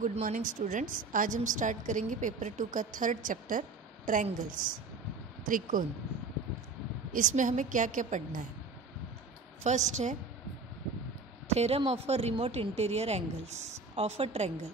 Good morning students. आज हम start करेंगे पेपर 2 का थर्ड चैप्टर ट्रायंगल्स, त्रिकोण। इसमें हमें क्या क्या पढ़ना है। फर्स्ट है theorem of a remote interior angles of a triangle.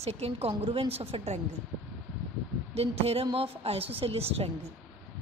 Second congruence of a triangle. Then theorem of isosceles triangle,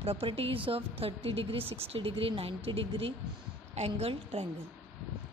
properties of 30 degree 60 degree 90 degree angle triangle.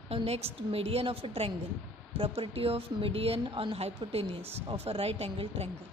Now next, median of a triangle, property of median on hypotenuse of a right angle triangle,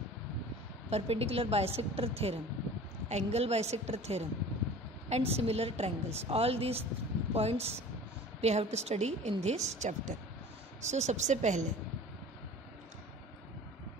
perpendicular bisector theorem, angle bisector theorem, and similar triangles. All these points we have to study in this chapter. So सबसे पहले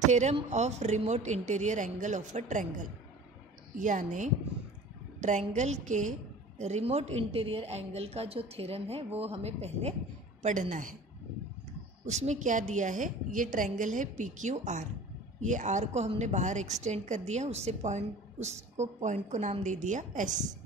theorem of remote interior angle of a triangle, यानी triangle के remote interior angle का जो theorem है वो हमें पहले पढ़ना है। उसमें क्या दिया है, ये ट्रायंगल है PQR। ये R को हमने बाहर एक्सटेंड कर दिया, उसको पॉइंट को नाम दे दिया S।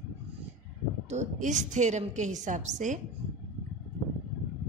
तो इस थ्योरम के हिसाब से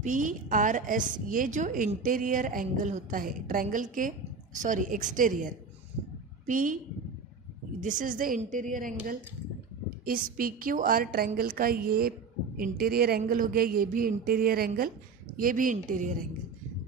PRS, ये जो इंटीरियर एंगल होता है ट्रायंगल के, exterior this is the interior angle. इस PQR ट्रायंगल का ये इंटीरियर एंगल हो गया, ये भी इंटीरियर एंगल, ये भी इंटीरियर एंगल।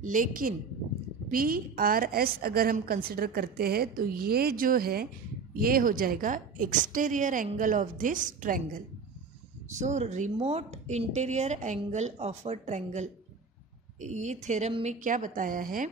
लेकिन PRS अगर हम कंसिडर करते हैं तो ये जो है ये हो जाएगा exterior angle of this triangle. So remote interior angle of a triangle, ये थ्योरम में क्या बताया है,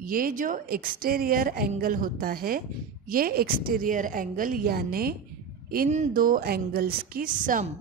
ये जो एक्सटीरियर एंगल होता है, ये एक्सटीरियर एंगल यानी इन दो एंगल्स की सम।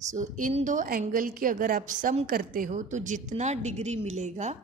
सो इन दो एंगल की अगर आप सम करते हो तो जितना डिग्री मिलेगा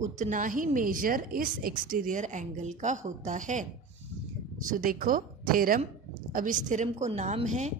उतना ही मेजर इस एक्सटीरियर एंगल का होता है। सो देखो थ्योरम, अब इस थ्योरम को नाम है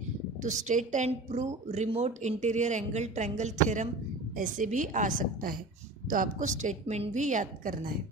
तो state and prove remote interior angle triangle theorem ऐसे भी आ सकता है, तो आपको स्टेटमेंट भी याद करना है।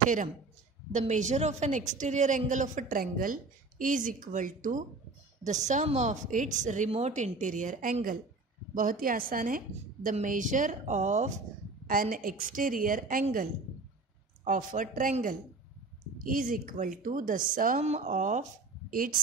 Theorem, the measure of N exterior angle of a triangle is equal to the sum of its remote interior angle। बहुत ही आसान है। the measure of an exterior angle of a triangle is equal to the sum of its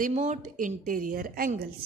remote interior angles।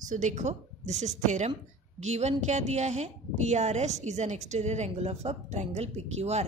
so देखो this is theorem, given क्या दिया है, PRS is an exterior angle of a triangle PQR।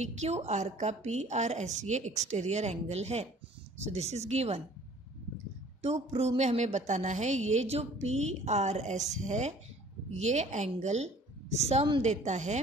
PQR का PRS ये exterior angle है। So this is given. To prove में हमें बताना है ये जो PRS है ये एंगल सम देता है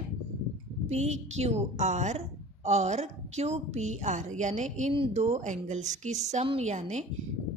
PQR और QPR, यानी इन दो एंगल्स की सम, यानी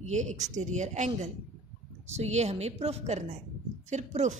ये एक्सटीरियर एंगल। सो ये हमें प्रूफ करना है। फिर प्रूफ,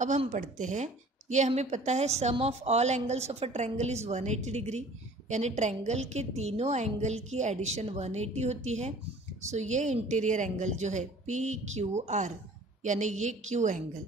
अब हम पढ़ते हैं। ये हमें पता है sum of all angles of a triangle is 180 degree, यानी ट्रायंगल के तीनों एंगल की एडिशन 180 होती है। सो ये इंटीरियर एंगल जो है PQR यानी ये Q एंगल,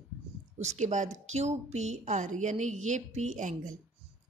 उसके बाद QPR यानी ये P एंगल,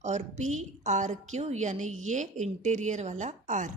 और PRQ यानी ये इंटीरियर वाला R।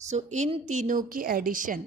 सो इन तीनों की एडिशन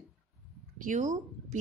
Q, P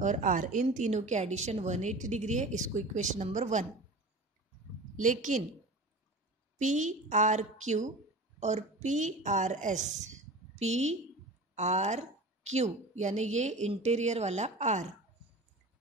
और R, इन तीनों की एडिशन 180 डिग्री है। इसको इक्वेशन नंबर 1। लेकिन PRQ और PRS, PRQ यानी ये इंटीरियर वाला R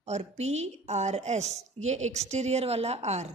और PRS ये एक्सटीरियर वाला R।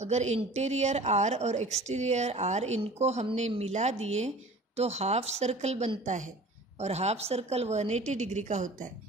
अगर इंटीरियर R और एक्सटीरियर R इनको हमने मिला दिए तो हाफ सर्कल बनता है, और हाफ सर्कल 180 डिग्री का होता है,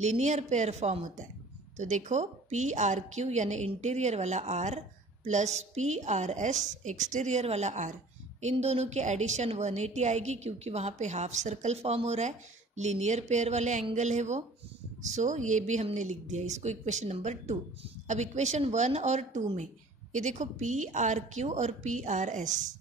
लीनियर पेयर फॉर्म होता है। तो देखो PRQ यानी इंटीरियर वाला R प्लस PRS एक्सटीरियर वाला R, इन दोनों की एडिशन 180 आएगी, क्योंकि वहाँ पे हाफ सर्कल फॉर्म हो रहा है, लीनियर पेयर वाले एंगल है वो। सो ये भी हमने लिख दिया, इसको इक्वेशन नंबर 2। अब इक्वेशन 1 और 2 में ये देखो PRQ और PRS,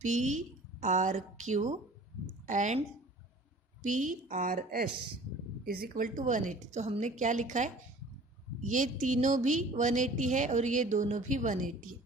PRQ and PRS is equal to 180। तो हमने क्या लिखा है, ये तीनों भी 180 है और ये दोनों भी 180 है।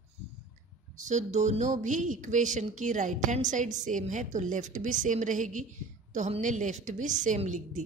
सो दोनों भी इक्वेशन की राइट हैंड साइड सेम है तो लेफ्ट भी सेम रहेगी, तो हमने लेफ्ट भी सेम लिख दी।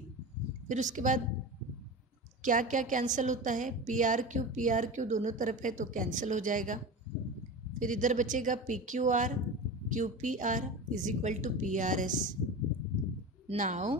फिर उसके बाद क्या क्या कैंसिल होता है, PRQ दोनों तरफ है तो कैंसिल हो जाएगा। फिर इधर बचेगा P Q R, Q P R is equal to P R S. Now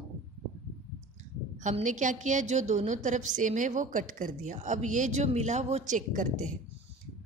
हमने क्या किया, जो दोनों तरफ सेम है वो कट कर दिया। अब ये जो मिला वो चेक करते हैं।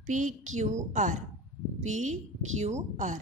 P Q are, P Q are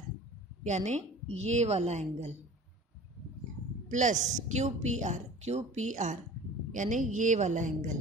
यानी ये वाला angle, plus Q P are यानी ये वाला एंगल,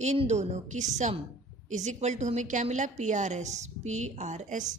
इन दोनों की सम इज इक्वल टू हमें क्या मिला, पी आर एस।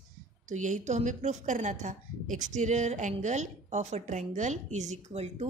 तो यही तो हमें प्रूफ करना था। Exterior angle of a triangle is equal to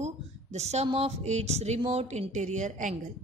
the sum of its remote interior angle.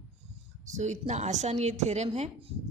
So इतना आसान ये थ्योरम है।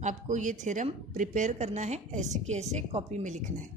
आपको ये थ्योरम प्रिपेयर करना है, ऐसे कि ऐसे कॉपी में लिखना है।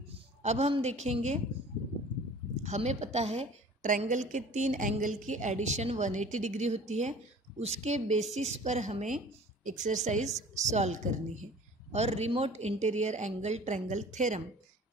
अब हम देखेंगे, हमें पता है ट्रायंगल के 3 एंगल की एडिशन 180 डिग्री होती है। उसके बेसिस पर हमें एक्सरसाइज सॉल्व करनी है। और remote interior angle triangle theorem,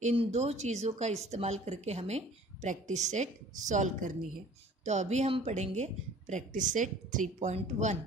इन 2 चीज़ों का इस्तेमाल करके हमें प्रैक्टिस सेट सॉल्व करनी है। तो अभी हम पढ़ेंगे practice set 3.1।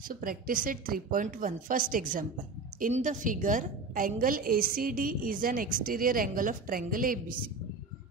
So practice set 3.1. First example. In the figure, angle ACD is an exterior angle of triangle ABC.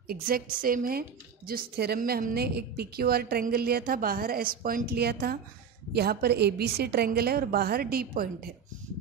Exact same है। जिस थ्योरम में हमने एक PQR ट्रायंगल लिया था, बाहर S पॉइंट लिया था, यहाँ पर ABC ट्रायंगल है और बाहर D पॉइंट है।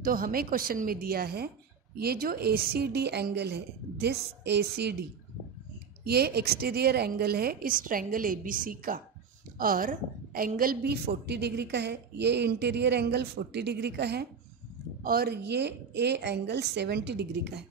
तो हमें क्वेश्चन में दिया है ये जो ACD एंगल है, दिस ACD, ये एक्सटीरियर एंगल है इस ट्रायंगल ABC का, और एंगल B 40 डिग्री का है, ये इंटीरियर एंगल 40 डिग्री का है, और ये A एंगल 70 डिग्री का है।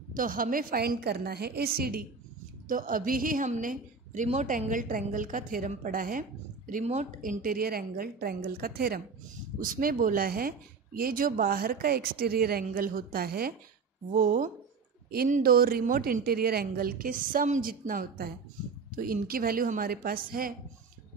तो हमें फाइंड करना है ACD। तो अभी ही हमने रिमोट एंगल ट्रायंगल का थ्योरम पढ़ा है, रिमोट इंटीरियर एंगल ट्रायंगल का थ्योरम। उसमें बोला है ये जो बाहर का एक्सटीरियर एंगल होता है वो इन 2 रिमोट इंटीरियर एंगल के सम जितना होता है। तो इनकी वैल्यू हमारे पास है,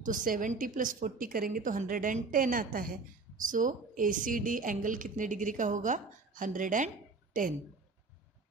तो 70 + 40 करेंगे तो 110 आता है। सो ACD एंगल कितने डिग्री का होगा, 110।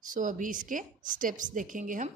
सो अभी इसके स्टेप्स देखेंगे हम।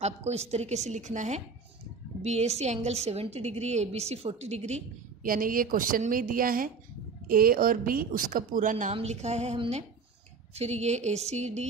आपको इस तरीके से लिखना है, BAC angle 70 degree, ABC 40 degree, यानी ये क्वेश्चन में ही दिया है। A और B उसका पूरा नाम लिखा है हमने। फिर ये ACD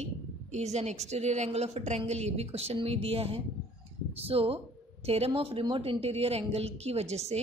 is an exterior angle of a triangle, ये भी क्वेश्चन में ही दिया है। So theorem of remote interior angle की वजह से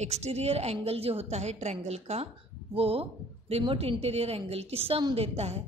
एक्सटीरियर एंगल जो होता है ट्रायंगल का वो रिमोट इंटीरियर एंगल की सम देता है।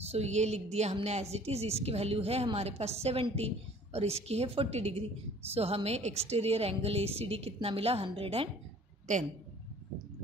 सो ये लिख दिया हमने एज इट इज़। इसकी वैल्यू है हमारे पास 70 और इसकी है 40 डिग्री। सो हमें एक्सटीरियर एंगल ACD कितना मिला, 110।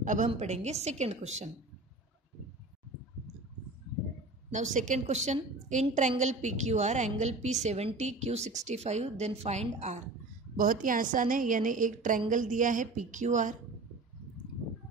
अब हम पढ़ेंगे second question. Now second question, in triangle PQR angle P 70, Q 65, then find R। बहुत ही आसान है, यानी एक ट्रायंगल दिया है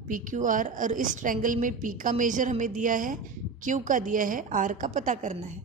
PQR और इस ट्रायंगल में P का मेजर हमें दिया है, Q का दिया है, R का पता करना है।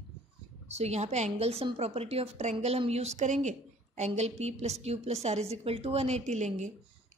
सो यहाँ पे angle sum property of triangle हम यूज़ करेंगे। Angle P + Q + R is equal to 180 लेंगे,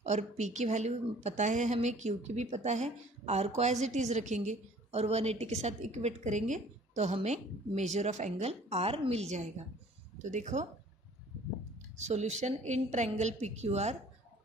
और P की वैल्यू पता है हमें, Q की भी पता है, R को एज इट इज़ रखेंगे और 180 के साथ इक्वेट करेंगे तो हमें मेजर ऑफ एंगल R मिल जाएगा। तो देखो solution, in triangle PQR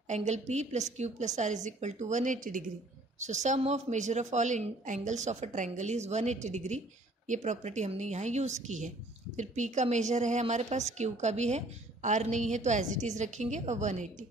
angle P + Q + R is equal to 180 degree. So sum of measure of all angles of a triangle is 180 degree. ये प्रॉपर्टी हमने यहाँ यूज़ की है। फिर P का मेजर है हमारे पास, Q का भी है, R नहीं है तो एज इट इज़ रखेंगे, और 180।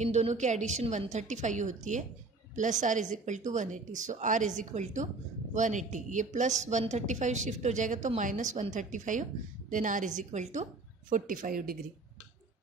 इन दोनों की एडिशन 135 होती है, plus R is equal to 180। So R is equal to 180, ये प्लस 135 शिफ्ट हो जाएगा तो -135, then R is equal to 45 degree.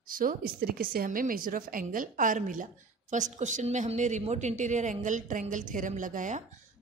So इस तरीके से हमें मेजर ऑफ एंगल R मिला। फर्स्ट क्वेश्चन में हमने remote interior angle triangle theorem लगाया,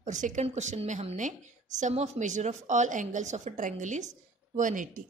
और सेकंड क्वेश्चन में हमने sum of measure of all angles of a triangle is 180,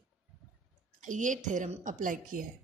ये थ्योरम अप्लाई किया है।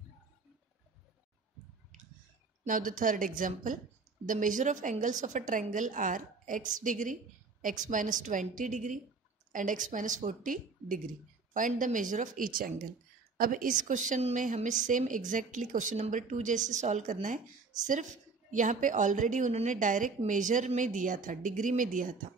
Now the third example, the measure of angles of a triangle are x degree, x - 20 degree and x - 40 degree. Find the measure of each angle. अब इस question में हमें same exactly question number 2 जैसे solve करना है, सिर्फ यहाँ पे ऑलरेडी उन्होंने डायरेक्ट मेजर में दिया था, डिग्री में दिया था।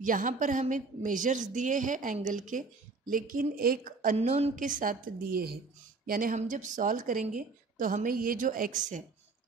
यहाँ पर हमें मेजर्स दिए हैं एंगल के, लेकिन एक अननोन के साथ दिए हैं। यानी हम जब सॉल्व करेंगे तो हमें ये जो x है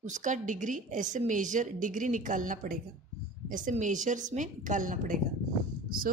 उसका डिग्री ऐसे मेजर डिग्री निकालना पड़ेगा, ऐसे मेजर्स में निकालना पड़ेगा। सो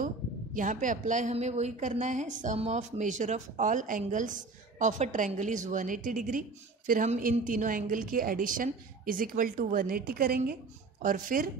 यहाँ पे अप्लाई हमें वही करना है, sum of measure of all angles of a triangle is 180 degree. फिर हम इन तीनों एंगल की एडिशन इज इक्वल टू 180 करेंगे और फिर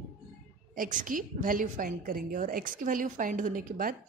x की वैल्यू फाइंड करेंगे। और x की वैल्यू फाइंड होने के बाद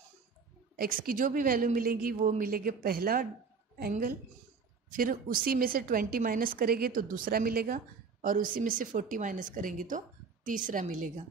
x की जो भी वैल्यू मिलेगी वो मिलेगी पहला एंगल, फिर उसी में से 20 माइनस करेंगे तो दूसरा मिलेगा, और उसी में से 40 माइनस करेंगे तो तीसरा मिलेगा।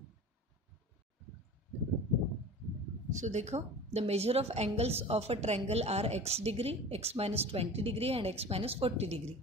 सो देखो, the measure of angles of a triangle are x degree, x minus 20 degree and x minus 40 degree.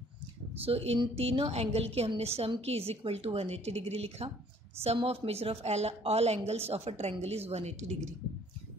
So इन तीनों एंगल की हमने सम की इज इक्वल टू 180 डिग्री लिखा। Sum of measure of all angles of a triangle is 180 degree.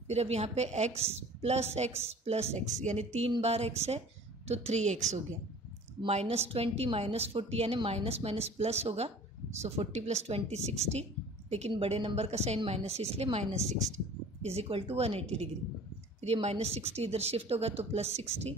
फिर अब यहाँ पे x प्लस एक्स यानी 3 बार x है तो 3x हो गया। माइनस 20 माइनस 40 यानी माइनस माइनस प्लस होगा, सो 40 प्लस 20 60, लेकिन बड़े नंबर का साइन माइनस है इसलिए minus 60 is equal to 180 degree. फिर ये माइनस 60 इधर शिफ्ट होगा तो प्लस 60,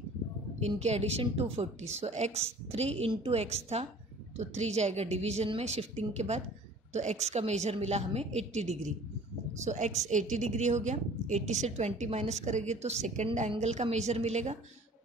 इनके एडिशन 240। सो x 3 इंटू एक्स था तो 3 जाएगा डिवीजन में शिफ्टिंग के बाद, तो x का मेजर मिला हमें 80 डिग्री। सो x 80 डिग्री हो गया। 80 से 20 माइनस करेंगे तो सेकंड एंगल का मेजर मिलेगा,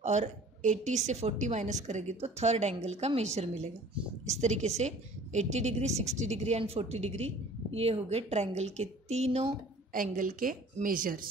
और 80 से 40 माइनस करेंगे तो थर्ड एंगल का मेजर मिलेगा। इस तरीके से 80 डिग्री, 60 डिग्री एंड 40 डिग्री ये हो गए ट्रायंगल के तीनों एंगल के measures.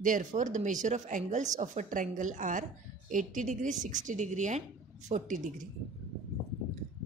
Therefore the measure of angles of a triangle are 80 degree, 60 degree and 40 degree.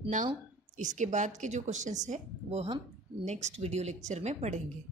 Now इसके बाद के जो क्वेश्चंस है वो हम नेक्स्ट वीडियो लेक्चर में पढ़ेंगे।